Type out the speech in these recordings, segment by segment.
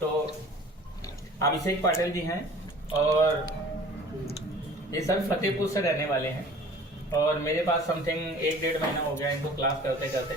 तो अभिषेक पाटिल जी हैं और ये सब फतेहपुर से रहने वाले हैं और मेरे पास समथिंग 1-1.5 महीना हो गया इनको क्लास करते करते।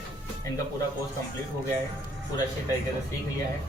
इनका पूरा कोर्स कंप्लीट हो गया है, पूरा अच्छी तरीके से सीख लिया है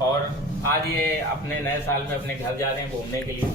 और आज ये अपने नए साल में अपने घर जा रहे हैं घूमने के लिए,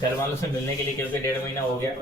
घर वालों से मिलने के लिए, क्योंकि 1.5 महीना हो गया।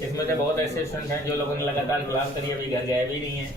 इसमें से बहुत ऐसे स्टूडेंट हैं जो लोगों ने लगातार क्लास करी, अभी घर गए भी नहीं हैं।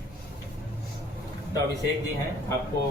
तो अभिषेक जी हैं, आपको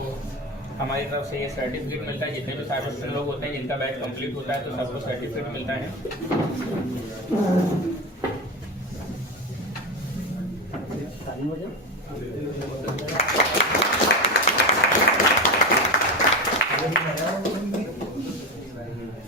हमारी तरफ से ये सर्टिफिकेट मिलता है। जितने भी सारे लोग होते हैं जिनका बैच कंप्लीट होता है तो सबको सर्टिफिकेट मिलता है।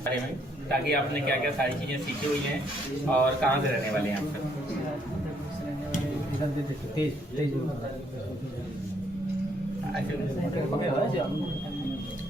अरे भाई, ताकि आपने क्या क्या सारी चीज़ें सीखी हुई हैं और कहाँ से रहने वाले हैं आप सब?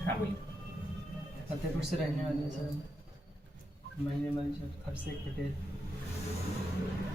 हाँ बोलिए। फतेहपुर से रहने वाले हैं सर। महीने में अभिषेक पटेल।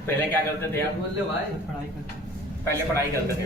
पहले क्या करते थे आप? बोल भाई, पढ़ाई करते। पहले पढ़ाई करते थे।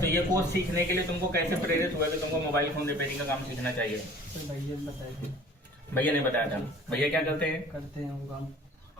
तो ये कोर्स सीखने के लिए तुमको कैसे प्रेरित हुआ कि तुमको मोबाइल फोन रिपेयरिंग का काम सीखना चाहिए? सर भैया ने बताया थे। भैया ने बताया था। भैया क्या करते हैं वो काम।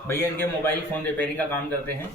भैया इनके मोबाइल फोन रिपेयरिंग का काम करते हैं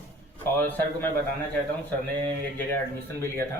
और सर को मैं बताना चाहता हूँ, सर ने एक जगह एडमिशन भी लिया था,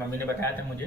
मम्मी ने बताया था मुझे।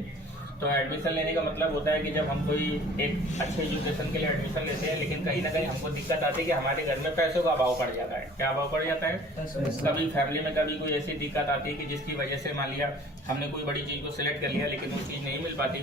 तो एडमिशन लेने का मतलब होता है कि जब हम कोई एक अच्छे एजुकेशन के लिए एडमिशन लेते हैं, लेकिन कहीं ना कहीं हमको दिक्कत आती है कि हमारे घर में पैसों का अभाव पड़ जाता है। क्या अभाव पड़ जाता है? कभी फैमिली में कभी कोई ऐसी दिक्कत आती है कि जिसकी वजह से मान लिया हमने कोई बड़ी चीज़ को सिलेक्ट कर लिया लेकिन वो चीज़ नहीं मिल पाती।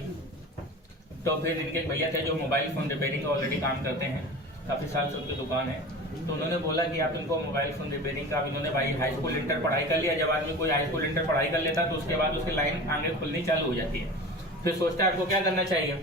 तो फिर इनके एक भैया थे जो मोबाइल फ़ोन रिपेयरिंग का ऑलरेडी काम करते हैं, काफ़ी साल से उनकी दुकान है। तो उन्होंने बोला कि आप इनको मोबाइल फ़ोन रिपेयरिंग का, इन्होंने भाई हाई स्कूल इंटर पढ़ाई कर लिया। जब आदमी कोई हाई स्कूल इंटर पढ़ाई कर लेता है तो उसके बाद उसकी लाइन आगे खुलनी चालू हो जाती है। फिर सोचता है आपको क्या करना चाहिए।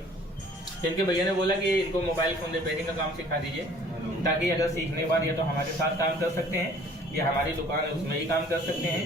इनके भैया ने बोला कि इनको मोबाइल फ़ोन रिपेयरिंग का काम सिखा दीजिए, ताकि अगर सीखने के बाद या तो हमारे साथ काम कर सकते हैं या हमारी दुकान है उसमें ही काम कर सकते हैं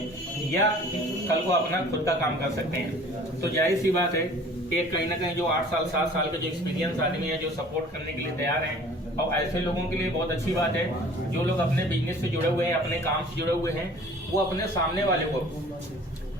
या कल को अपना खुद का काम कर सकते हैं। तो जाहिर सी बात है कि कहीं ना कहीं जो 8 साल 7 साल के जो एक्सपीरियंस आदमी है जो सपोर्ट करने के लिए तैयार हैं, और ऐसे लोगों के लिए बहुत अच्छी बात है जो लोग अपने बिजनेस से जुड़े हुए हैं, अपने काम से जुड़े हुए हैं, वो अपने सामने वाले को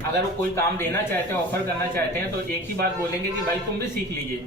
अगर वो कोई काम देना चाहते हैं, ऑफर करना चाहते हैं, तो एक ही बात बोलेंगे कि भाई तुम भी सीख लीजिए,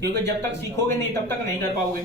क्योंकि जब तक सीखोगे नहीं तब तक नहीं कर पाओगे।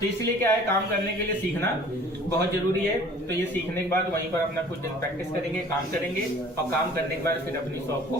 तो इसलिए क्या है, काम करने के लिए सीखना बहुत जरूरी है। तो ये सीखने के बाद वहीं पर अपना कुछ दिन प्रैक्टिस करेंगे, काम करेंगे और काम करने के बाद फिर अपनी शॉप को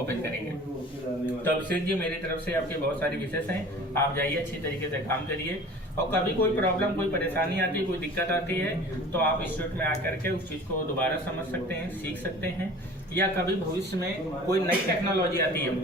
ओपन करेंगे। तो अभिषेक जी, मेरी तरफ से आपके बहुत सारी विशेष हैं, आप जाइए अच्छी तरीके से काम करिए और कभी कोई प्रॉब्लम, कोई परेशानी आती है, कोई दिक्कत आती है तो आप इंस्टीट्यूट में आकर के उस चीज़ को दोबारा समझ सकते हैं, सीख सकते हैं, या कभी भविष्य में कोई नई टेक्नोलॉजी आती है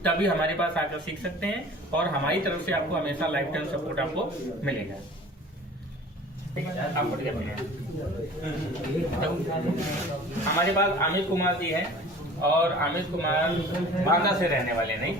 तभी हमारे पास आकर सीख सकते हैं और हमारी तरफ से आपको हमेशा लाइफ टाइम सपोर्ट आपको मिलेगा। आप बढ़िया बढ़िया। हमारे पास अमित कुमार जी हैं और अमित कुमार बांदा से रहने वाले, नहीं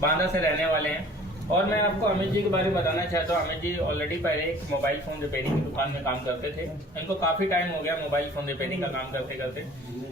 बांदा से रहने वाले हैं। और मैं आपको अमित जी के बारे में बताना चाहता हूँ। अमित जी ऑलरेडी पहले एक मोबाइल फ़ोन रिपेयरिंग की दुकान में काम करते थे। इनको काफ़ी टाइम हो गया मोबाइल फ़ोन रिपेयरिंग का काम करते करते,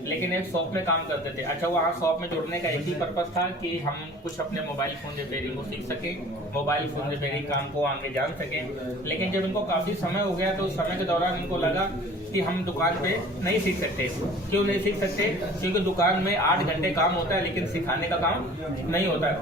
लेकिन एक शॉप में काम करते थे। अच्छा, वहाँ शॉप में जुड़ने का एक ही पर्पज़ था कि हम कुछ अपने मोबाइल फ़ोन रिपेयरिंग को सीख सकें, मोबाइल फ़ोन रिपेयरिंग काम को आगे जान सकें। लेकिन जब इनको काफ़ी समय हो गया तो उस समय के दौरान इनको लगा कि हम दुकान पे नहीं सीख सकते। क्यों नहीं सीख सकते? क्योंकि दुकान में 8 घंटे काम होता है लेकिन सिखाने का काम नहीं होता है।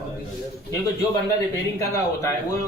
क्योंकि जो बंदा रिपेयरिंग कर रहा होता है, वो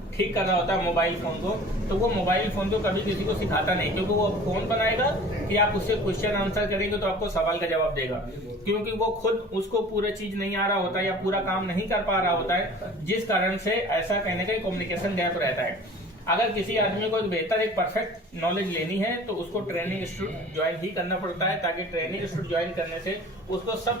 ठीक कर रहा होता है मोबाइल फ़ोन को, तो वो मोबाइल फ़ोन को कभी किसी को सिखाता नहीं, क्योंकि वो फ़ोन बनाएगा कि आप उससे क्वेश्चन आंसर करेंगे तो आपको सवाल का जवाब देगा, क्योंकि वो खुद उसको पूरा चीज़ नहीं आ रहा होता है या पूरा काम नहीं कर पा रहा होता है, जिस कारण से ऐसा कहने का कम्युनिकेशन गैप रहता है। अगर किसी आदमी को एक बेहतर, एक परफेक्ट नॉलेज लेनी है तो उसको ट्रेनिंग इंस्टीट्यूट ज्वाइन ही करना पड़ता है, ताकि ट्रेनिंग इंस्टीट्यूट ज्वाइन करने से उसको सब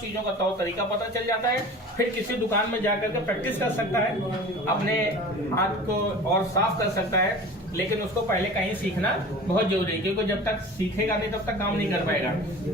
चीज़ों का तौर तरीका पता चल जाता है। फिर किसी दुकान में जाकर के प्रैक्टिस कर सकता है, अपने हाथ को और साफ कर सकता है, लेकिन उसको पहले कहीं सीखना बहुत जरूरी है, क्योंकि जब तक सीखेगा नहीं तब तक काम नहीं कर पाएगा।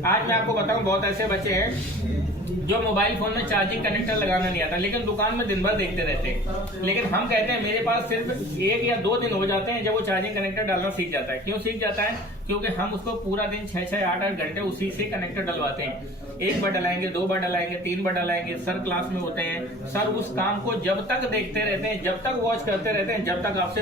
आज मैं आपको बताऊं, बहुत ऐसे बच्चे हैं जो मोबाइल फोन में चार्जिंग कनेक्टर लगाना नहीं आता, लेकिन दुकान में दिन भर देखते रहते हैं। लेकिन हम कहते हैं मेरे पास सिर्फ 1 या 2 दिन हो जाते हैं जब वो चार्जिंग कनेक्टर डालना सीख जाता है। क्यों सीख जाता है? क्योंकि हम उसको पूरा दिन 6-6, 8-8 घंटे उसी से कनेक्टर डलवाते हैं। 1 बार डलाएंगे, 2 बार डलाएंगे, 3 बार डलाएंगे। सर क्लास में होते हैं, सर उस काम को जब तक देखते रहते हैं, जब तक वॉच करते रहते हैं, जब तक आपसे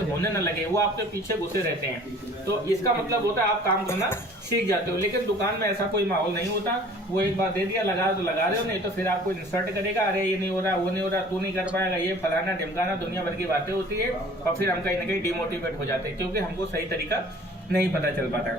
होने न लगे, वो आपके पीछे घुसे रहते हैं। तो इसका मतलब होता है आप काम करना सीख जाते हो। लेकिन दुकान में ऐसा कोई माहौल नहीं होता। वो एक बार दे दिया, लगा तो लगा रहे हो, नहीं तो फिर आपको इंसल्ट करेगा, अरे ये नहीं हो रहा, वो नहीं हो रहा, तू नहीं कर पाएगा, ये फलाना ढिमकाना, दुनिया भर की बातें होती है। और फिर हम कहीं ना कहीं डिमोटिवेट हो जाते हैं, क्योंकि हमको सही तरीका नहीं पता चल पाता।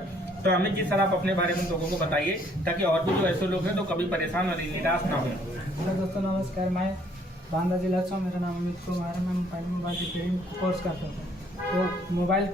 तो अमित जी, सर आप अपने बारे में लोगों को बताइए, ताकि और भी जो ऐसे लोग हैं तो कभी परेशान और निराश ना हो। दोस्तों नमस्कार, मैं बांदा जिला से हूँ। मेरा नाम अमित कुमार है। मैं पहले मोबाइल रिपेयरिंग कोर्स करता था, तो मोबाइल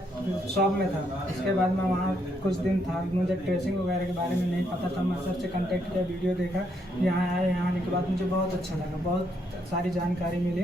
शॉप में था। इसके बाद मैं वहाँ कुछ दिन था, मुझे ट्रेसिंग वगैरह के बारे में नहीं पता था। मैं सर से कांटेक्ट किया, वीडियो देखा, यहाँ आया। यहाँ आने के बाद मुझे बहुत अच्छा लगा, बहुत सारी जानकारी मिली।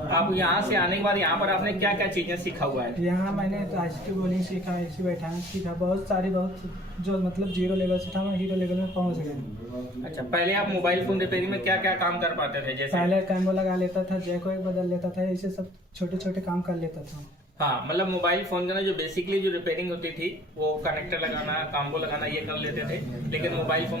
आप यहाँ से आने के बाद यहाँ पर आपने क्या क्या चीजें सीखा हुआ है? यहाँ मैंने ICT बोलिंग सीखा, AC बैठाना सीखा, बहुत सारी, बहुत जो मतलब 0 लेवल से था, मैं हीरो लेवल में पहुँच गया। अच्छा, पहले आप मोबाइल फोन रिपेयरिंग में क्या क्या काम कर पाते थे? जैसे पहले कैमरा लगा लेता था, जैको एक बदल लेता था, ऐसे सब छोटे छोटे काम कर लेता था। हाँ, मतलब मोबाइल फोन का ना जो बेसिकली जो रिपेयरिंग होती थी, वो कनेक्टर लगाना, काम्बो लगाना, ये कर लेते थे। लेकिन मोबाइल फोन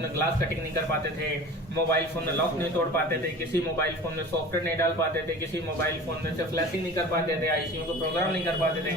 में ग्लास कटिंग नहीं कर पाते थे, मोबाइल फोन में लॉक नहीं तोड़ पाते थे, किसी मोबाइल फोन में सॉफ्टवेयर नहीं डाल पाते थे, किसी मोबाइल फोन में से फ्लैशिंग नहीं कर पाते थे, ICU को प्रोग्राम नहीं कर पाते थे।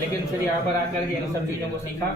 लेकिन फिर यहाँ पर आकर के इन सब चीज़ों को सीखा,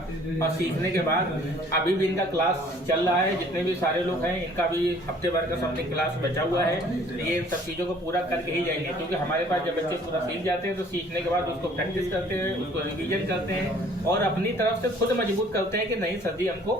और सीखने के बाद अभी भी इनका क्लास चल रहा है। जितने भी सारे लोग हैं, इनका भी हफ्ते भर का समथिंग क्लास बचा हुआ है। ये इन सब चीज़ों को पूरा करके ही जाएंगे, क्योंकि हमारे पास जब बच्चे पूरा सीख जाते हैं तो सीखने के बाद उसको प्रैक्टिस करते हैं, उसको रिवीजन करते हैं, और अपनी तरफ से खुद मजबूत करते हैं कि नहीं सर जी हमको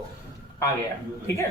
आ गया। ठीक है,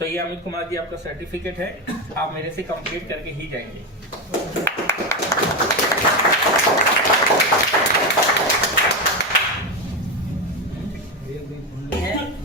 तो ये अमित कुमार जी आपका सर्टिफिकेट है, आप मेरे से कंप्लीट करके ही जाएंगे।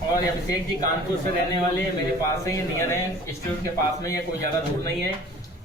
और अभिषेक जी कानपुर से रहने वाले हैं, मेरे पास से ही नियर है, इंस्टीट्यूट के पास में ही है, कोई ज़्यादा दूर नहीं है।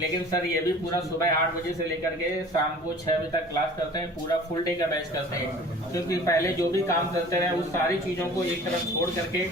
लेकिन सर ये भी पूरा सुबह 8 बजे से लेकर के शाम को 6 बजे तक क्लास करते हैं, पूरा फुल डे का बैच करते हैं। क्योंकि पहले जो भी काम करते रहे उस सारी चीज़ों को एक तरफ छोड़ करके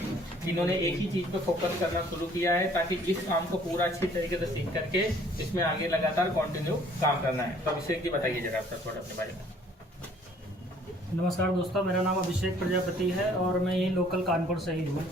इन्होंने एक ही चीज़ पर फोकस करना शुरू किया है, ताकि इस काम को पूरा अच्छी तरीके से सीख करके इसमें आगे लगातार कंटिन्यू काम करना है। तो अभिषेक जी बताइए जरा सर थोड़ा अपने बारे में। नमस्कार दोस्तों, मेरा नाम अभिषेक प्रजापति है और मैं यही लोकल कानपुर से ही हूँ।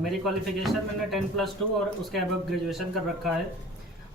मेरी क्वालिफिकेशन मैंने 10+2 और उसके अबव ग्रेजुएशन कर रखा है,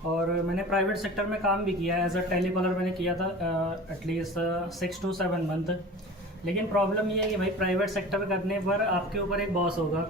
और मैंने प्राइवेट सेक्टर में काम भी किया है। एज अ टेलीकॉलर मैंने किया था एटलीस्ट 6 to 7 मंथ। लेकिन प्रॉब्लम ये है कि भाई प्राइवेट सेक्टर करने पर आपके ऊपर एक बॉस होगा,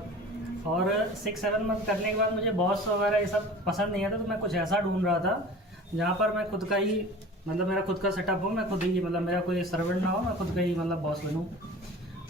और 6-7 मंथ करने के बाद मुझे बॉस वगैरह ये सब पसंद नहीं आता। तो मैं कुछ ऐसा ढूंढ रहा था जहाँ पर मैं खुद का ही, मतलब मेरा खुद का सेटअप हो, मैं खुद ही, मतलब मेरा कोई सर्वेंट ना हो, मैं खुद का ही मतलब बॉस बनूँ।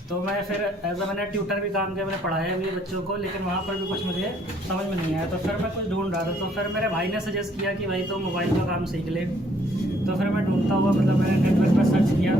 तो मैं फिर एज अ मैंने ट्यूटर भी काम किया, मैंने पढ़ाया भी बच्चों को, लेकिन वहाँ पर भी कुछ मुझे समझ में नहीं आया। तो फिर मैं कुछ ढूंढ रहा था, तो फिर मेरे भाई ने सजेस्ट किया कि भाई तो मोबाइल का काम सीख ले। तो फिर मैं ढूंढता हुआ, मतलब मैंने नेटवर्क पर सर्च किया,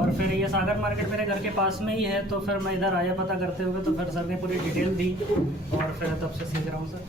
और फिर ये सागर मार्केट मेरे घर के पास में ही है। तो फिर मैं इधर आया पता करते हुए, तो फिर सर ने पूरी डिटेल दी, और फिर तब से सीख रहा हूँ सर।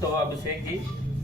तो अभिषेक जी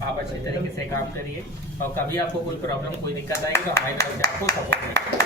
आप अच्छे तरीके से काम करिए, और कभी आपको कोई प्रॉब्लम, कोई दिक्कत आएगी तो हमारी तरफ से आपको सपोर्ट मिलेगा।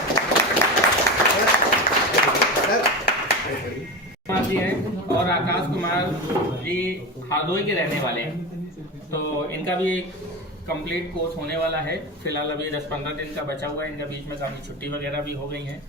जी हैं और आकाश कुमार जी हरदोई के रहने वाले हैं। तो इनका भी एक कंप्लीट कोर्स होने वाला है। फिलहाल अभी 10-15 दिन का बचा हुआ है, इनका बीच में काफ़ी छुट्टी वगैरह भी हो गई हैं।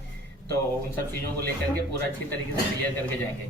तो उन सब चीज़ों को लेकर के पूरा अच्छी तरीके से क्लियर करके जाएंगे।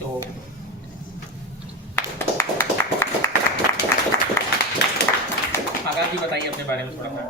तो आकाश जी बताइए अपने बारे में थोड़ा सा।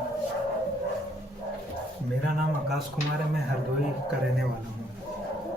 मेरा नाम आकाश कुमार है, मैं हरदोई का रहने वाला हूँ।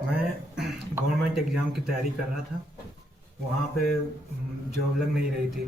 मैं गवर्नमेंट एग्ज़ाम की तैयारी कर रहा था, वहाँ पे जॉब लग नहीं रही थी,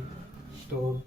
तो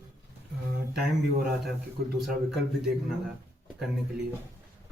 टाइम भी हो रहा था कि कुछ दूसरा विकल्प भी देखना था करने के लिए।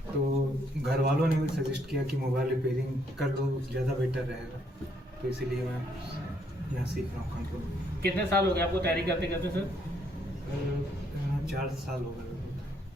तो घर वालों ने भी सजेस्ट किया कि मोबाइल रिपेयरिंग कर लो, ज़्यादा बेटर रहेगा। तो इसीलिए मैं यहाँ सीख रहा हूँ कानपुर। कितने साल हो गए आपको तैयारी करते करते सर? 4 साल हो गए।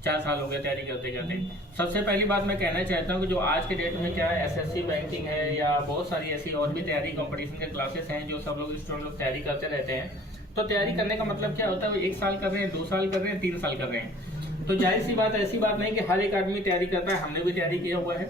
4 साल हो गए तैयारी करते करते। सबसे पहली बात मैं कहना चाहता हूँ कि जो आज के डेट में क्या है, SSC बैंकिंग है या बहुत सारी ऐसी और भी तैयारी कंपटीशन के क्लासेस हैं जो सब लोग स्टूडेंट लोग तैयारी करते रहते हैं। तो तैयारी करने का मतलब क्या होता है, 1 साल कर रहे हैं, 2 साल कर रहे हैं, 3 साल कर रहे हैं। तो जाहिर सी बात, ऐसी बात नहीं कि हर एक आदमी तैयारी करता है। हमने भी तैयारी किया हुआ है,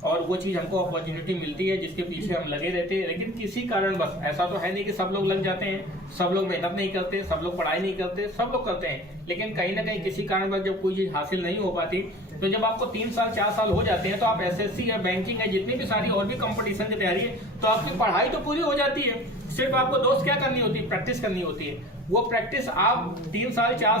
और वो चीज़ हमको अपॉर्चुनिटी मिलती है जिसके पीछे हम लगे रहते हैं। लेकिन किसी कारण बस ऐसा तो है नहीं कि सब लोग लग जाते हैं, सब लोग मेहनत नहीं करते, सब लोग पढ़ाई नहीं करते, सब लोग करते हैं, लेकिन कहीं ना कहीं किसी कारण बस जब कोई चीज़ हासिल नहीं हो पाती, तो जब आपको 3 साल 4 साल हो जाते हैं तो आप SSC या बैंकिंग है, जितनी भी सारी और भी कंपटीशन की तैयारी है, तो आपकी पढ़ाई तो पूरी हो जाती है। सिर्फ आपको दोस्त क्या करनी होती है, प्रैक्टिस करनी होती है। वो प्रैक्टिस आप 3 साल 4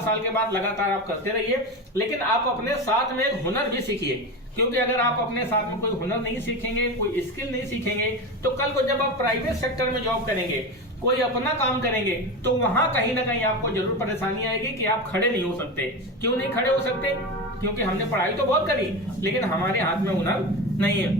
साल के बाद लगातार आप करते रहिए, लेकिन आप अपने साथ में एक हुनर भी सीखिए, क्योंकि अगर आप अपने साथ में कोई हुनर नहीं सीखेंगे, कोई स्किल नहीं सीखेंगे, तो कल को जब आप प्राइवेट सेक्टर में जॉब करेंगे, कोई अपना काम करेंगे, तो वहां कहीं ना कहीं आपको जरूर परेशानी आएगी कि आप खड़े नहीं हो सकते। क्यों नहीं खड़े हो सकते? क्योंकि हमने पढ़ाई तो बहुत करी, लेकिन हमारे हाथ में हुनर नहीं है।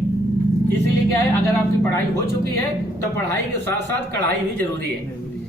इसीलिए क्या है, अगर आपकी पढ़ाई हो चुकी है तो पढ़ाई के साथ साथ कढ़ाई भी जरूरी है,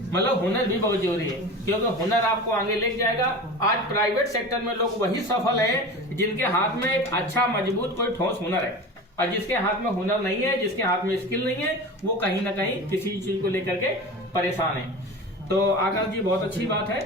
मतलब हुनर भी बहुत जरूरी है, क्योंकि हुनर आपको आगे ले जाएगा। आज प्राइवेट सेक्टर में लोग वही सफल हैं जिनके हाथ में एक अच्छा मजबूत कोई ठोस हुनर है, और जिसके हाथ में हुनर नहीं है, जिसके हाथ में स्किल नहीं है, वो कहीं ना कहीं किसी चीज को लेकर के परेशान है। तो आकाश जी, बहुत अच्छी बात है,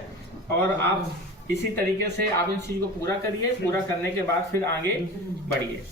और आप इसी तरीके से आप इस चीज को पूरा करिए। पूरा करने के बाद फिर आगे बढ़िए।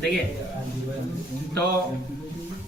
देखिए, तो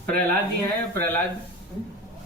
प्रहलाद जी हैं, प्रहलाद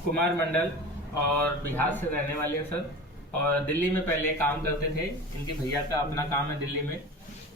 कुमार मंडल, और बिहार से रहने वाले हैं सर, और दिल्ली में पहले काम करते थे। इनके भैया का अपना काम है दिल्ली में,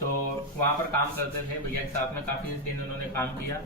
तो वहाँ पर काम करते थे भैया के साथ में, काफ़ी दिन उन्होंने काम किया।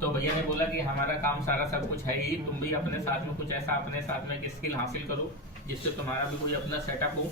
तो भैया ने बोला कि हमारा काम सारा सब कुछ है ही, तुम भी अपने साथ में कुछ ऐसा अपने साथ में एक स्किल हासिल करो जिससे तुम्हारा भी कोई अपना सेटअप हो,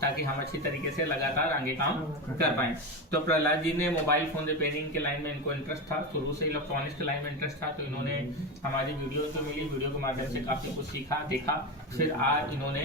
ताकि हम अच्छी तरीके से लगातार आगे काम कर पाएं। तो प्रहलाद जी ने मोबाइल फोन रिपेयरिंग के लाइन में इनको इंटरेस्ट था, शुरू से इलेक्ट्रॉनिक्स के लाइन में इंटरेस्ट था, तो इन्होंने हमारी वीडियो जो मिली, वीडियो के माध्यम से काफ़ी कुछ सीखा, देखा, फिर आज इन्होंने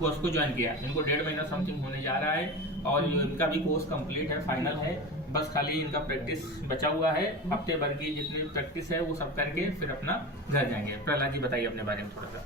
कोर्स को ज्वाइन किया। इनको 1.5 महीना समथिंग होने जा रहा है, और इनका भी कोर्स कंप्लीट है, फाइनल है, बस खाली इनका प्रैक्टिस बचा हुआ है। हफ्ते भर की जितनी प्रैक्टिस है वो सब करके फिर अपना घर जाएंगे। प्रहलाद जी, बताइए अपने बारे में थोड़ा सा।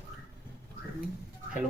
हेलो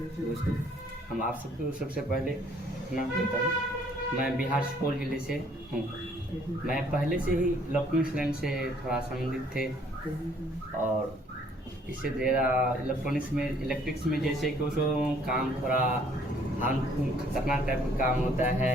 दोस्तों, हम आप सबको सबसे पहले नाम देता हूँ। मैं बिहार सुपौल जिले से हूँ। मैं पहले से ही इलेक्ट्रॉनिक्स लाइन से थोड़ा संबंधित थे, और इससे ज़्यादा इलेक्ट्रॉनिक्स में, इलेक्ट्रिक्स में जैसे कि उसको काम थोड़ा खतरनाक टाइप का काम होता है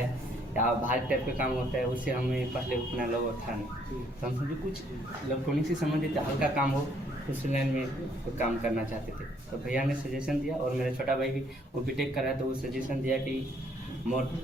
या भारी टाइप का काम होता है, उससे हमें पहले उतना लोग था नहीं, तो हम सोचे कुछ इलेक्ट्रॉनिक्स से संबंधित हल्का काम हो, उस लाइन में तो काम करना चाहते थे। तो भैया ने सजेशन दिया, और मेरा छोटा भाई भी वो बीटेक कर रहा है, तो वो सजेशन दिया कि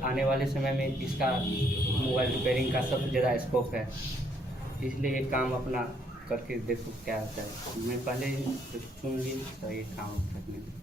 आने वाले समय में इसका मोबाइल रिपेयरिंग का सबसे ज़्यादा स्कोप है, इसलिए ये काम अपना करके देखो क्या होता है। मैं पहले ही चुन ली तो ये काम करने में।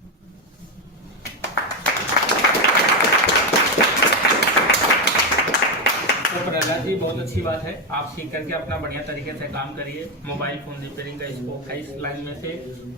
तो प्रहलाद जी, बहुत अच्छी बात है, आप सीख करके अपना बढ़िया तरीके से काम करिए। मोबाइल फोन रिपेयरिंग का स्कोप है इस लाइन में से,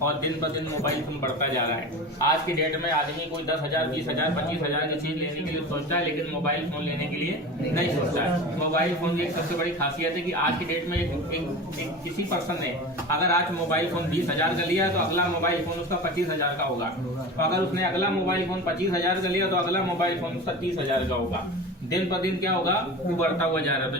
और दिन ब दिन मोबाइल फोन बढ़ता जा रहा है। आज की डेट में आदमी कोई 10,000, 20,000, 25,000 की चीज लेने के लिए सोचता है, लेकिन मोबाइल फोन लेने के लिए नहीं सोचता है। मोबाइल फोन की एक सबसे बड़ी खासियत है कि आज की डेट में किसी पर्सन ने अगर आज मोबाइल फोन 20,000 का लिया, तो अगला मोबाइल फोन उसका 25,000 का होगा, तो अगर उसने अगला मोबाइल फोन 25,000 का लिया, तो अगला मोबाइल फोन उसका 30,000 का होगा। दिन पर दिन क्या होगा, वो बढ़ता हुआ जा रहा है। तो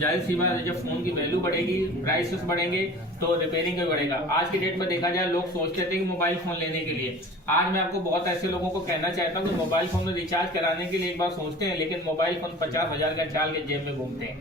जाहिर सी बात है, जब फोन की वैल्यू बढ़ेगी, प्राइसेस बढ़ेंगे, तो रिपेयरिंग भी बढ़ेगा। आज की डेट में देखा जाए, लोग सोचते थे कि मोबाइल फोन लेने के लिए, आज मैं आपको बहुत ऐसे लोगों को कहना चाहता हूँ कि मोबाइल फोन में रिचार्ज कराने के लिए एक बार सोचते हैं, लेकिन मोबाइल फोन 50,000 का चाल के जेब में घूमते हैं।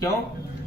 क्यों?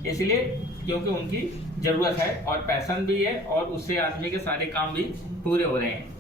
इसलिए क्योंकि उनकी जरूरत है, और पैशन भी है, और उससे आदमी के सारे काम भी पूरे हो रहे हैं।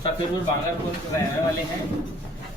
फतेहपुर बांगरपुर रहने वाले हैं,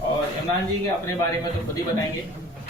और इमरान जी के अपने बारे में तो खुद ही बताएंगे,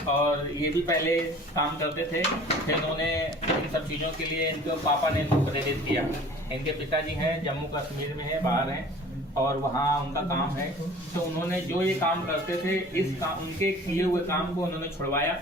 और ये भी पहले काम करते थे, फिर इन्होंने इन सब चीज़ों के लिए इनके पापा ने इनको प्रेरित किया। इनके पिताजी हैं, जम्मू कश्मीर में है, बाहर हैं, और वहाँ उनका काम है, तो उन्होंने जो ये काम करते थे, इस काम, उनके किए हुए काम को उन्होंने छुड़वाया,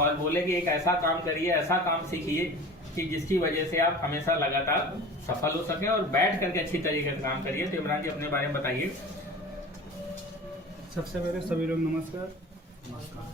और बोले कि एक ऐसा काम करिए, ऐसा काम सीखिए कि जिसकी वजह से आप हमेशा लगातार सफल हो सके, और बैठ करके अच्छी तरीके से काम करिए। तो इमरान जी, अपने बारे में बताइए। सबसे पहले सभी लोग नमस्कार।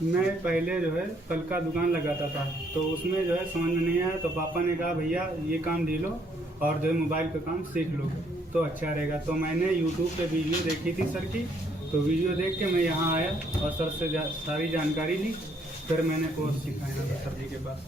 मैं पहले जो है फल का दुकान लगाता था, तो उसमें जो है समझ में नहीं आया, तो पापा ने कहा भैया ये काम ले लो, और जो है मोबाइल का काम सीख लो तो अच्छा रहेगा। तो मैंने यूट्यूब पे वीडियो देखी थी सर की, तो वीडियो देख के मैं यहाँ आया और सर से सारी जानकारी ली, फिर मैंने कोर्स सीखा सर जी के पास।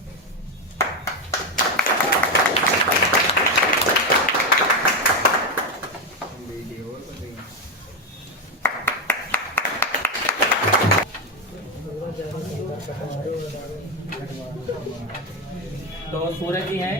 तो सूरज जी हैं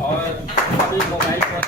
और अभी मोबाइल फोन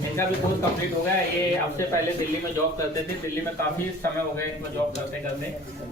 इनका भी कोर्स कंप्लीट हो गया है। ये अब से पहले दिल्ली में जॉब करते थे, दिल्ली में काफ़ी समय हो गया इनको जॉब करते करते।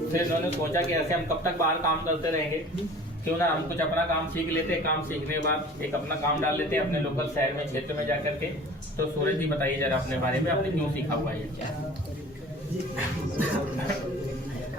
फिर इन्होंने सोचा कि ऐसे हम कब तक बाहर काम करते रहेंगे, क्यों ना हम कुछ अपना काम सीख लेते हैं। काम सीखने के बाद एक अपना काम डाल लेते हैं अपने लोकल शहर में, क्षेत्र में जा करके। तो सूरज जी बताइए जरा अपने बारे में, आपने क्यों सीखा हुआ है क्या?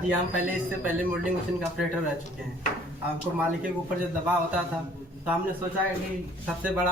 ये हम इससे पहले मोल्डिंग मशीन का ऑपरेटर रह चुके हैं। हमको मालिक के ऊपर जो दबाव होता था तो हमने सोचा कि सबसे बड़ा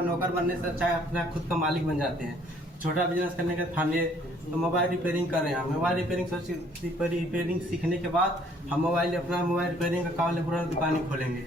नौकर बनने से अच्छा अपना खुद का मालिक बन जाते हैं। छोटा बिजनेस करने के ठाने तो मोबाइल रिपेयरिंग कर रहे हैं। मोबाइल रिपेयरिंग सीखने के बाद हम अपना मोबाइल रिपेयरिंग का काम पूरा दुकानें खोलेंगे।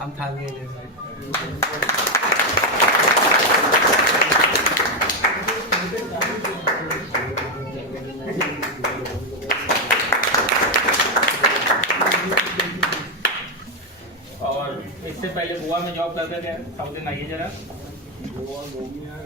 हम था और इससे पहले गोवा में जॉब करते थे। साउथ दिन आइए जरा।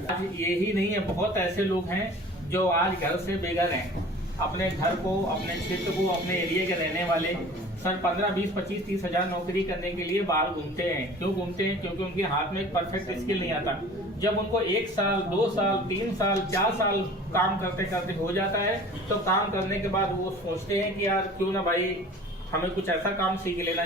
आज यही नहीं है, बहुत ऐसे लोग हैं जो आज घर से बेघर हैं। अपने घर को, अपने क्षेत्र को, अपने एरिया के रहने वाले सर 15, 20, 25, 30 हज़ार नौकरी करने के लिए बाहर घूमते हैं। क्यों घूमते हैं? क्योंकि उनके हाथ में एक परफेक्ट स्किल नहीं आता। जब उनको 1 साल, 2 साल, 3 साल, 4 साल काम करते करते हो जाता है तो काम करने के बाद वो सोचते हैं कि यार क्यों ना भाई हमें कुछ ऐसा काम सीख लेना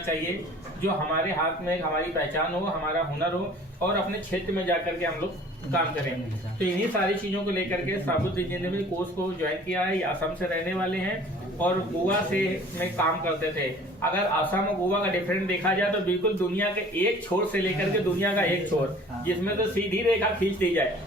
चाहिए जो हमारे हाथ में हमारी पहचान हो, हमारा हुनर हो और अपने क्षेत्र में जाकर के हम लोग काम करें। तो इन्हीं सारी चीज़ों को लेकर के साबुद्दीन जी ने भी कोर्स को ज्वाइन किया है। ये असम से रहने वाले हैं और गोवा से में काम करते थे। अगर असम और गोवा का डिफरेंस देखा जाए तो बिल्कुल दुनिया के एक छोर से लेकर के दुनिया का एक छोर, जिसमें तो सीधी रेखा खींच दी जाए।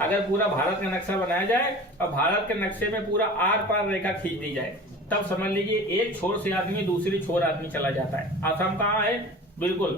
अगर पूरा भारत का नक्शा बनाया जाए और भारत के नक्शे में पूरा आर पार रेखा खींच दी जाए, तब समझ लीजिए एक छोर से आदमी दूसरी छोर आदमी चला जाता है। असम कहाँ है? बिल्कुल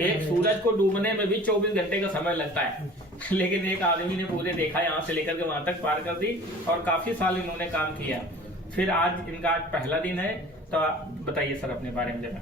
एक सूरज को डूबने में भी 24 घंटे का समय लगता है, लेकिन एक आदमी ने पूरे देखा यहाँ से लेकर के वहां तक पार कर दी और काफी साल इन्होंने काम किया। फिर आज इनका पहला दिन है, तो बताइए सर अपने बारे में जरा।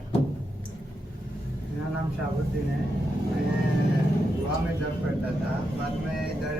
मेरा नाम शाहबुद्दीन है। मैं गोवा में जॉब करता था। बाद में इधर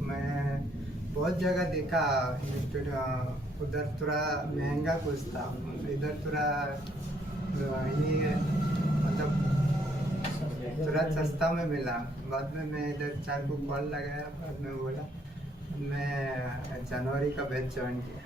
मैं बहुत जगह देखा, उधर थोड़ा महंगा कुछ था, इधर थोड़ा ये मतलब थोड़ा सस्ता में मिला। बाद में मैं इधर 4 को कॉल लगाया, बाद में बोला मैं जनवरी का बैच ज्वाइन किया।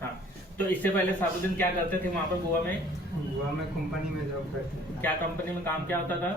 हाँ, तो इससे पहले साबुद्दीन क्या करते थे वहाँ पर गोवा में? गोवा में कंपनी में जॉब करते थे। क्या कंपनी में काम क्या होता था?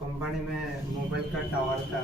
कंपनी में मोबाइल का टावर का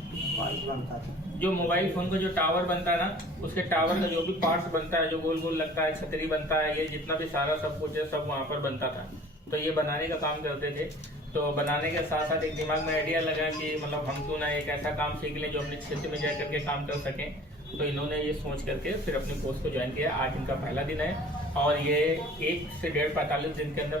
पार्ट बनता था। जो मोबाइल फोन का जो टावर बनता है ना, उसके टावर का जो भी पार्ट्स बनता है, जो गोल गोल लगता है, छतरी बनता है, ये जितना भी सारा सब कुछ है सब वहाँ पर बनता था। तो ये बनाने का काम करते थे। तो बनाने के साथ साथ एक दिमाग में आइडिया लगा कि मतलब हम क्यों ना एक ऐसा काम सीख लें जो अपने क्षेत्र में जा करके काम कर सकें। तो इन्होंने ये सोच करके फिर अपने कोर्स को ज्वाइन किया। आज इनका पहला दिन है और ये 1 से 1.5-45 दिन के अंदर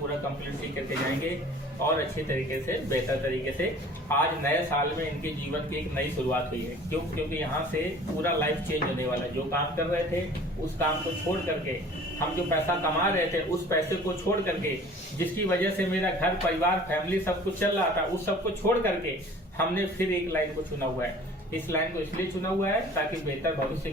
पूरा कंप्लीट सीख करके जाएंगे और अच्छी तरीके से, बेहतर तरीके से आज नए साल में इनके जीवन की एक नई शुरुआत हुई है। क्यों? क्योंकि यहाँ से पूरा लाइफ चेंज होने वाला है। जो काम कर रहे थे उस काम को छोड़ करके, हम जो पैसा कमा रहे थे उस पैसे को छोड़ करके, जिसकी वजह से मेरा घर परिवार फैमिली सब कुछ चल रहा था, उस सब को छोड़ करके हमने फिर एक लाइन को चुना हुआ है। इस लाइन को इसलिए चुना हुआ है ताकि बेहतर भविष्य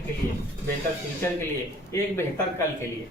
के लिए, बेहतर फ्यूचर के लिए, एक बेहतर कल के लिए,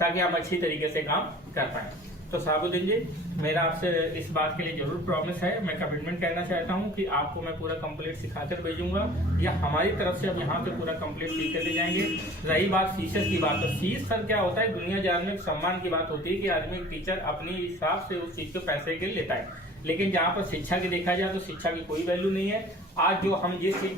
ताकि हम अच्छी तरीके से काम कर पाए। तो साबुद्दीन जी, मेरा आपसे इस बात के लिए जरूर प्रॉमिस है, मैं कमिटमेंट करना चाहता हूं कि आपको मैं पूरा कंप्लीट सिखाकर भेजूंगा या हमारी तरफ से अब यहाँ पे पूरा कंप्लीट सीख कर जाएंगे। रही बात फीसेस की बात, तो फीस सर क्या होता है, दुनिया जान में सम्मान की बात होती है कि आदमी टीचर अपने हिसाब से उस चीज के पैसे के लेता है। लेकिन जहाँ पर शिक्षा की देखा जाए तो शिक्षा की कोई वैल्यू नहीं है। आज जो हम जिस चीज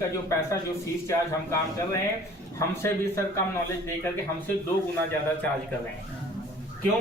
का जो पैसा, जो फीस चार्ज हम काम कर रहे हैं, हमसे भी सर कम नॉलेज दे करके हमसे 2 गुना ज्यादा चार्ज कर रहे हैं। क्यों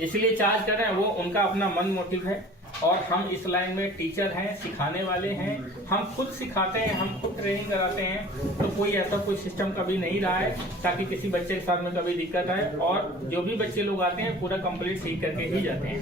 इसलिए चार्ज कर रहे हैं? वो उनका अपना मन मोटिव है और हम इस लाइन में टीचर हैं, सिखाने वाले हैं, हम खुद सिखाते हैं, हम खुद ट्रेनिंग कराते हैं। तो कोई ऐसा कोई सिस्टम कभी नहीं रहा है ताकि किसी बच्चे के साथ में कभी दिक्कत आए, और जो भी बच्चे लोग आते हैं पूरा कंप्लीट सीख करके ही जाते हैं।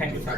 Thank you sir.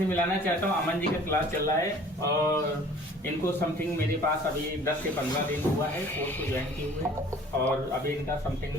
मिलाना चाहता हूँ, अमन जी का क्लास चल रहा है और इनको समथिंग मेरे पास अभी 10 से 15 दिन हुआ है कोर्स को ज्वाइन किए हुए, और अभी इनका समथिंग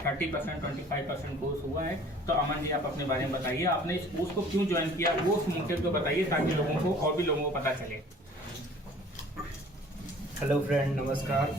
30% 25% कोर्स हुआ है। तो अमन जी, आप अपने बारे में बताइए, आपने इस कोर्स को क्यों ज्वाइन किया, वो उस मोटिव को बताइए ताकि लोगों को और भी लोगों को पता चले। हेलो फ्रेंड, नमस्कार।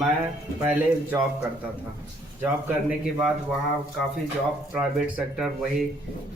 मैं पहले जॉब करता था। जॉब करने के बाद वहाँ काफ़ी जॉब प्राइवेट सेक्टर, वही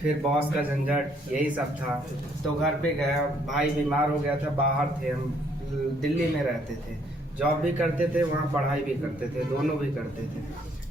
फिर बॉस का झंझट, यही सब था। तो घर पे गया, भाई बीमार हो गया था, बाहर थे हम, दिल्ली में रहते थे, जॉब भी करते थे, वहाँ पढ़ाई भी करते थे, दोनों भी करते थे।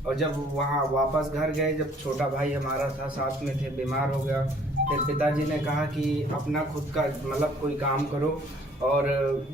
और जब वहाँ वापस घर गए, जब छोटा भाई हमारा था, साथ में थे, बीमार हो गया, फिर पिताजी ने कहा कि अपना खुद का मतलब कोई काम करो और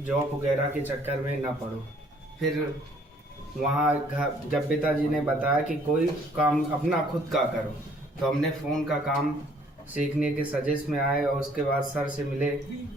जॉब वगैरह के चक्कर में ना पड़ो। फिर वहाँ जब पिताजी ने बताया कि कोई काम अपना खुद का करो, तो हमने फ़ोन का काम सीखने के सजेस्ट में आए और उसके बाद सर से मिले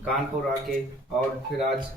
कानपुर आके, और फिर आज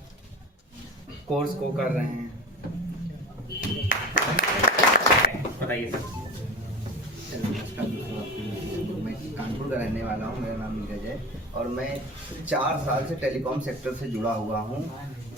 कोर्स को कर रहे हैं। बताइए सर। मैं कानपुर का रहने वाला हूँ, मेरा नाम नीरज है और मैं 4 साल से टेलीकॉम सेक्टर से जुड़ा हुआ हूँ।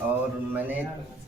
और मैंने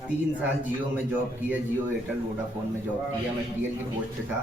3 साल जियो में जॉब किया, जियो, एयरटेल, वोडाफोन में जॉब किया। मैं टीएल की पोस्ट पे था।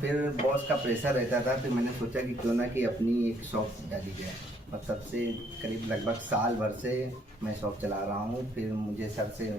फिर बॉस का प्रेशर रहता था, फिर मैंने सोचा कि क्यों ना कि अपनी एक शॉप डाली जाए, और तब से करीब लगभग साल भर से मैं शॉप चला रहा हूँ। फिर मुझे सर से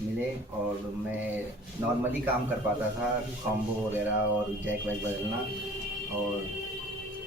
मिले और मैं नॉर्मली काम कर पाता था, कॉम्बो वगैरह और जैक वैक बदलना, और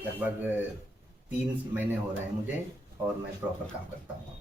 लगभग 3 महीने हो रहे हैं मुझे, और मैं प्रॉपर काम करता हूँ।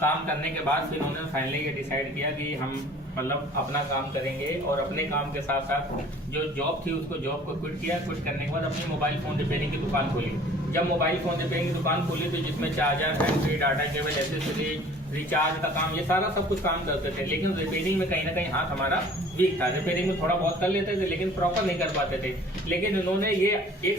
काम करने के बाद फिर उन्होंने फाइनली ये डिसाइड किया कि हम मतलब अपना काम करेंगे, और अपने काम के साथ साथ जो जॉब थी उसको जॉब को क्विट किया। क्विट करने के बाद अपनी मोबाइल फ़ोन रिपेयरिंग की दुकान खोली। जब मोबाइल फ़ोन रिपेयरिंग की दुकान खोली तो जिसमें charger, hand-free, data cable, accessories, recharge का काम, ये सारा सब कुछ काम करते थे। लेकिन रिपेयरिंग में कहीं ना कहीं हाथ हमारा वीक था। रिपेयरिंग में थोड़ा बहुत कर लेते थे लेकिन प्रॉपर नहीं कर पाते थे। लेकिन इन्होंने ये 1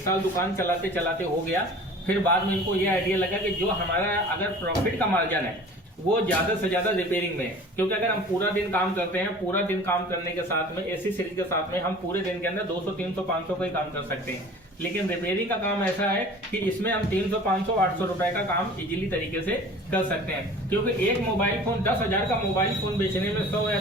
साल दुकान चलाते चलाते हो गया। फिर बाद में इनको ये आइडिया लगा कि जो हमारा अगर प्रॉफिट का मार्जिन है वो ज़्यादा से ज़्यादा रिपेयरिंग में है। क्योंकि अगर हम पूरा दिन काम करते हैं, पूरा दिन काम करने के साथ में एसी सीरीज के साथ में हम पूरे दिन के अंदर 200, 300, 500 का ही काम कर सकते हैं। लेकिन रिपेयरिंग का काम ऐसा है कि इसमें हम 300, 500, 800 रुपए का काम इजीली तरीके से कर सकते हैं। क्योंकि एक मोबाइल फोन 10,000 का मोबाइल फोन बेचने में 100 या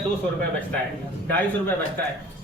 200 रुपए बचता है, 250 रुपए बचता है।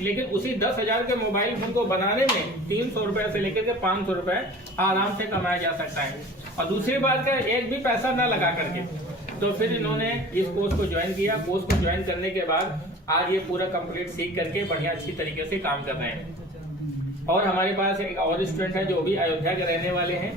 लेकिन उसी 10,000 के मोबाइल फोन को बनाने में 300 रुपए से लेकर के 500 रुपए आराम से कमाया जा सकता है। और दूसरी बात है, एक भी पैसा ना लगा करके। तो फिर इन्होंने इस कोर्स को ज्वाइन किया। कोर्स को ज्वाइन करने के बाद आज ये पूरा कंप्लीट सीख करके बढ़िया अच्छी तरीके से काम कर रहे हैं। और हमारे पास एक और स्टूडेंट है जो भी अयोध्या के रहने वाले हैं,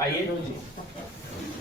आइए।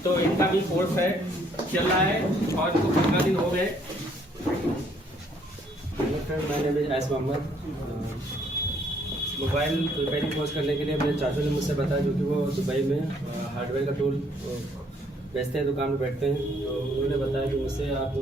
तो इनका भी कोर्स है, चल रहा है और इनको 15 दिन हो गए। मोबाइल रिपेयरिंग कोर्स करने के लिए मेरे चाचू ने मुझसे बताया, जो कि वो दुबई में हार्डवेयर का टूल बेचते हैं, दुकान में बैठते हैं। तो उन्होंने बताया कि मुझसे आप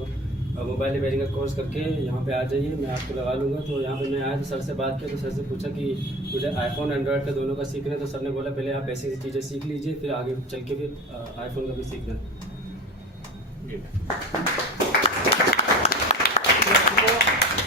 मोबाइल रिपेयरिंग का कोर्स करके यहाँ पे आ जाइए, मैं आपको लगा लूँगा। तो यहाँ पे मैं आया तो सर से बात किया, तो सर से पूछा कि मुझे आईफोन एंड्रॉयड का दोनों का सीखना है। तो सर ने बोला पहले आप ऐसी चीज़ें सीख लीजिए, फिर आगे चल के फिर आईफोन का भी सीखना।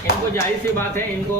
इनको जाहिर सी बात है, इनको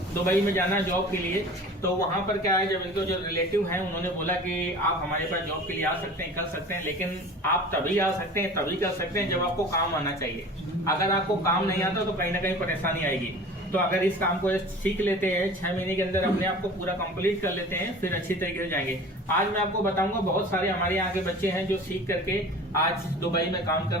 दुबई में जाना जॉब के लिए। तो वहाँ पर क्या है, जब इनको जो रिलेटिव हैं उन्होंने बोला कि आप हमारे पास जॉब के लिए आ सकते हैं, कर सकते हैं, लेकिन आप तभी आ सकते हैं, तभी कर सकते हैं जब आपको काम आना चाहिए। अगर आपको काम नहीं आता तो कहीं ना कहीं परेशानी आएगी। तो अगर इस काम को सीख लेते हैं, 6 महीने के अंदर अपने आप को पूरा कंप्लीट कर लेते हैं, फिर अच्छी तरीके से जाएंगे। आज मैं आपको बताऊंगा, बहुत सारे हमारे यहाँ के बच्चे हैं जो सीख करके आज दुबई में काम कर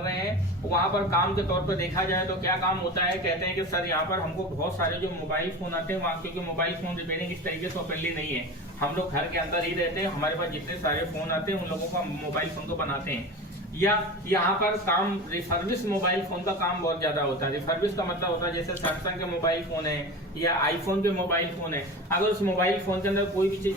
रहे हैं। वहाँ पर काम के तौर पर देखा जाए तो क्या काम होता है, कहते हैं कि सर यहाँ पर हमको बहुत सारे जो मोबाइल फोन आते हैं वहाँ, क्योंकि मोबाइल फोन रिपेयरिंग इस तरीके से ओपनली नहीं है, हम लोग घर के अंदर ही रहते हैं, हमारे पास जितने सारे फोन आते हैं उन लोगों का मोबाइल फोन को बनाते हैं। या यहाँ पर काम रिफर्बिश मोबाइल फोन का काम बहुत ज्यादा होता है। रिफर्बिश का मतलब होता है जैसे सैमसंग के मोबाइल फोन है या आईफोन के मोबाइल फोन है, अगर उस मोबाइल फोन के अंदर कोई भी चीज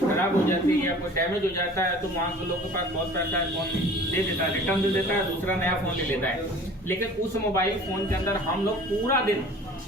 खराब हो जाती है या कोई डैमेज हो जाता है तो वहाँ के लोगों के पास बहुत पैसा है, फोन दे देता है, रिटर्न दे देता है, दूसरा नया फोन ले लेता है। लेकिन उस मोबाइल फोन के अंदर हम लोग पूरा दिन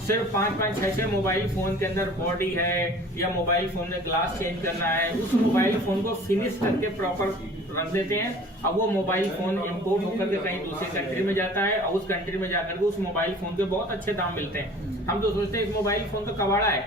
सिर्फ 5-5, 6-6 मोबाइल फोन के अंदर बॉडी है या मोबाइल फोन में ग्लास चेंज करना है, उस मोबाइल फोन को फिनिश करके प्रॉपर रख देते हैं। अब वो मोबाइल फोन इंपोर्ट होकर के कहीं दूसरे कंट्री में जाता है और उस कंट्री में जाकर के उस मोबाइल फोन के बहुत अच्छे दाम मिलते हैं। हम तो सोचते हैं इस मोबाइल फोन का कबाड़ा है,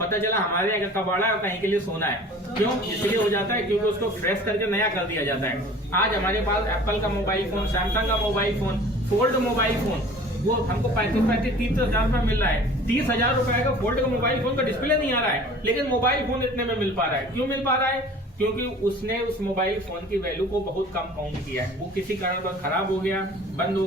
पता चला हमारे यहाँ का कबाड़ा और कहीं के लिए सोना है। क्यों? इसलिए हो जाता है क्योंकि उसको फ्रेश करके नया कर दिया जाता है। आज हमारे पास एप्पल का मोबाइल फोन, सैमसंग का mobile phone, fold mobile phone, वो हमको 35-30 हज़ार रुपये मिल रहा है। 30,000 रुपए का फोल्ड का मोबाइल फोन का डिस्प्ले नहीं आ रहा है, लेकिन मोबाइल फोन इतने में मिल पा रहा है। क्यों मिल पा रहा है? क्योंकि उसने उस मोबाइल फोन की वैल्यू को बहुत कम काउंट किया है। वो किसी कारण पर खराब हो गया, बंद हो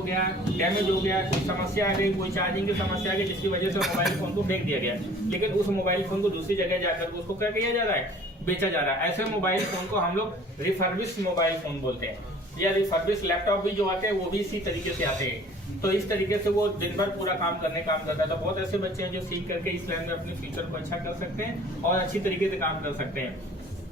गया, डैमेज हो गया, कोई समस्या आ गई, कोई चार्जिंग की समस्या आ गई, जिसकी वजह से मोबाइल फोन को फेंक दिया गया। लेकिन उस मोबाइल फोन को दूसरी जगह जाकर उसको क्या किया जा रहा है? बेचा जा रहा है। ऐसे मोबाइल फोन को हम लोग रिफर्बिश मोबाइल फोन बोलते हैं, या रिफर्बिश लैपटॉप भी जो आते हैं वो भी इसी तरीके से आते हैं। तो इस तरीके से वो दिन भर पूरा काम करता है। तो बहुत ऐसे बच्चे हैं जो सीख करके इस लाइन में अपने फ्यूचर को अच्छा कर सकते हैं और अच्छी तरीके से काम कर सकते हैं।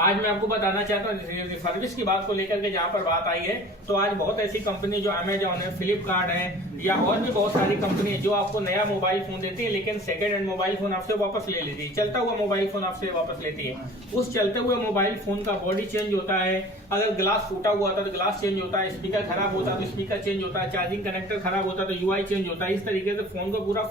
आज मैं आपको बताना चाहता हूँ रिफर्बिश की बात को लेकर के, जहाँ पर बात आई है तो आज बहुत ऐसी कंपनी जो अमेजॉन है, फ्लिपकार्ट है, या और भी बहुत सारी कंपनी है जो आपको नया मोबाइल फोन देती है, लेकिन सेकंड हैंड मोबाइल फोन आपसे वापस ले लेती है। चलता हुआ मोबाइल फोन आपसे वापस लेती है। उस चलते हुए मोबाइल फोन का बॉडी चेंज होता है, अगर ग्लास फूटा हुआ था तो ग्लास चेंज होता है, स्पीकर खराब होता है तो स्पीकर चेंज होता है, चार्जिंग कनेक्टर खराब होता है तो यूआई चेंज होता है। इस तरीके से फोन को पूरा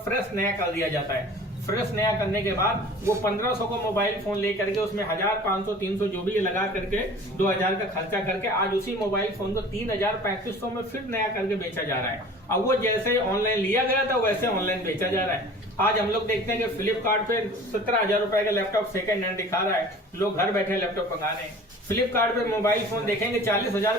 फ्रेश नया कर दिया जाता है। फ्रेश नया करने के बाद वो 1500 का मोबाइल फोन लेकर के उसमें 1000, 500, 300 जो भी लगा करके 2000 का खर्चा करके आज उसी मोबाइल फोन को 3000, 3500 में फिर नया करके बेचा जा रहा है। अब वो जैसे ऑनलाइन लिया गया था वैसे ऑनलाइन बेचा जा रहा है। आज हम लोग देखते हैं कि फ्लिपकार्ट पे 17,000 रुपए का लैपटॉप सेकंड हैंड दिखा रहा है, लोग घर बैठे लैपटॉप मंगा रहे हैं। फ्लिपकार्ट पे मोबाइल फोन देखेंगे 40,000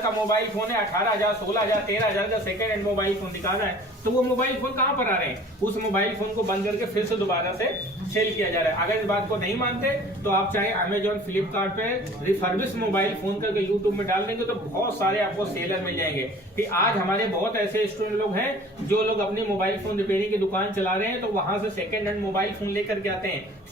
का मोबाइल फोन है, 18,000, 16,000, 13,000 का सेकंड हैंड मोबाइल फोन दिखा रहा है। तो वो मोबाइल फोन कहाँ पर आ रहे हैं? उस मोबाइल फोन को बंद करके फिर से दोबारा से सेल किया जा रहा है। अगर इस बात को नहीं मानते तो आप चाहे अमेजॉन, फ्लिपकार्ट पे रिफर्बिश मोबाइल फोन करके यूट्यूब में डाल देंगे तो बहुत सारे आपको सेलर मिल जाएंगे। कि आज हमारे बहुत ऐसे स्टूडेंट लोग हैं जो लोग अपनी मोबाइल फोन रिपेयरिंग की दुकान चला रहे हैं, तो वहां से सेकंड हैंड मोबाइल फोन लेकर के आते हैं।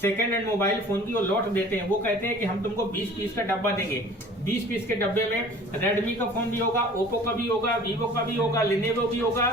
सेकंड हैंड मोबाइल फोन की वो लॉट देते हैं। वो कहते हैं कि हम तुमको 20 पीस का डब्बा देंगे। 20 पीस के डब्बे में रेडमी का फोन भी होगा, ओप्पो का भी होगा, वीवो का भी होगा, लिनोवो भी होगा,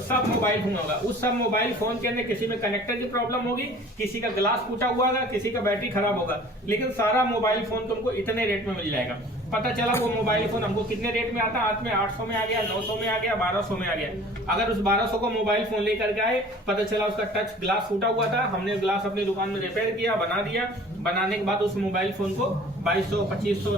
सब मोबाइल फोन होगा। उस सब मोबाइल फोन के अंदर किसी में कनेक्टर की प्रॉब्लम होगी, किसी का ग्लास फूटा हुआ होगा, किसी का बैटरी खराब होगा, लेकिन सारा मोबाइल फोन तुमको इतने रेट में मिल जाएगा। पता चला वो मोबाइल फोन हमको कितने रेट में आता है, हाथ में 800 में आ गया, 900 में आ गया, 1200 में आ गया। अगर उस 1200 का मोबाइल फोन लेकर के आए, पता चला उसका टच ग्लास फूटा हुआ था, हमने ग्लास अपनी दुकान में रिपेयर किया, बना दिया, बनाने के बाद उस मोबाइल फोन को 2200, 2500,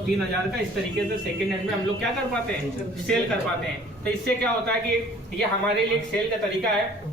3000 का इस तरीके से सेकंड हैंड में हम लोग क्या कर पाते हैं? सेल कर पाते हैं। तो इससे क्या होता है कि ये हमारे लिए एक सेल का तरीका है।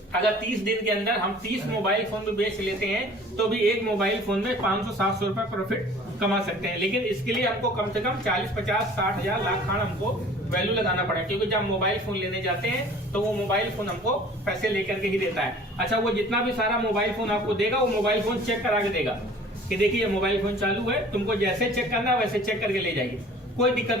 अगर 30 दिन के अंदर हम 30 मोबाइल फोन भी बेच लेते हैं तो भी एक मोबाइल फोन में 500-700 रुपए प्रॉफिट कमा सकते हैं। लेकिन इसके लिए हमको कम से कम 40, 50, 60 हजार, लाख खान हमको वैल्यू लगाना पड़ेगा, क्योंकि जब हम मोबाइल फोन लेने जाते हैं तो वो मोबाइल फोन हमको पैसे लेकर के ही देता है। अच्छा, वो जितना भी सारा मोबाइल फोन आपको देगा वो मोबाइल फोन चेक करा के देगा कि देखिए ये मोबाइल फोन चालू है, तुमको जैसे चेक करना है वैसे चेक करके ले जाइए, कोई दिक्कत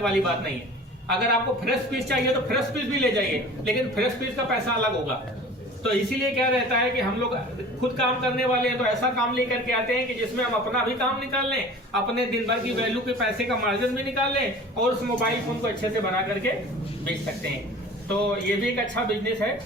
वाली बात नहीं है। अगर आपको फ्रेश पीस चाहिए तो फ्रेश पीस भी ले जाइए, लेकिन फ्रेश पीस का पैसा अलग होगा। तो इसीलिए क्या रहता है कि हम लोग खुद काम करने वाले हैं तो ऐसा काम लेकर के आते हैं कि जिसमें हम अपना भी काम निकाल लें, अपने दिन भर की वैल्यू के पैसे का मार्जिन भी निकाल लें और उस मोबाइल फोन को अच्छे से बना करके बेच सकते हैं। तो ये भी एक अच्छा बिजनेस है,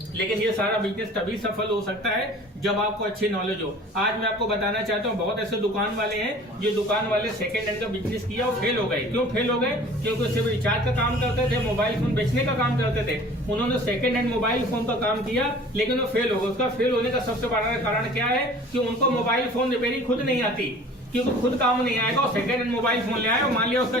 लेकिन ये सारा बिजनेस तभी सफल हो सकता है जब आपको अच्छी नॉलेज हो। आज मैं आपको बताना चाहता हूँ बहुत ऐसे दुकान वाले हैं जो दुकान वाले सेकंड हैंड का बिजनेस किया और फेल हो गए। क्यों फेल हो गए? क्योंकि सिर्फ रिचार्ज का काम करते थे, मोबाइल फोन बेचने का काम करते थे। उन्होंने सेकंड हैंड मोबाइल फोन का काम किया लेकिन वो फेल हो गए। उसका फेल होने का सबसे बड़ा कारण क्या है कि उनको मोबाइल फोन रिपेयरिंग खुद नहीं आती, क्योंकि खुद काम नहीं आएगा। और सेकंड हैंड मोबाइल फोन ले आए और मान लिया उसका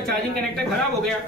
चार्जिंग कनेक्टर खराब हो गया,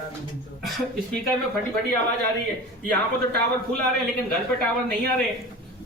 स्पीकर में फटी फटी आवाज आ रही है, यहाँ पर तो टावर फुल आ रहे हैं लेकिन घर पे टावर नहीं आ रहे,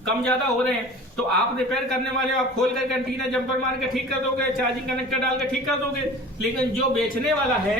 कम ज्यादा हो रहे हैं। तो आप रिपेयर करने वाले आप खोल कर एंटीना जंपर मार के ठीक कर दोगे, चार्जिंग कनेक्टर डाल के ठीक कर दोगे, लेकिन जो बेचने वाला है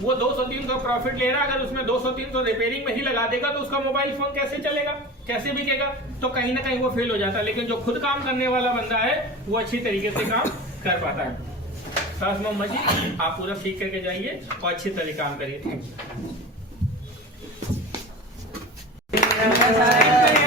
वो 200-300 प्रॉफिट ले रहा है। अगर उसमें 200-300 रिपेयरिंग में ही लगा देगा तो उसका मोबाइल फोन कैसे चलेगा, कैसे बिकेगा? तो कहीं ना कहीं वो फेल हो जाता है। लेकिन जो खुद काम करने वाला बंदा है वो अच्छी तरीके से काम कर पाता है। बस मोहम्मद जी, आप पूरा सीख करके जाइए और अच्छी तरह काम करिए। Thank you.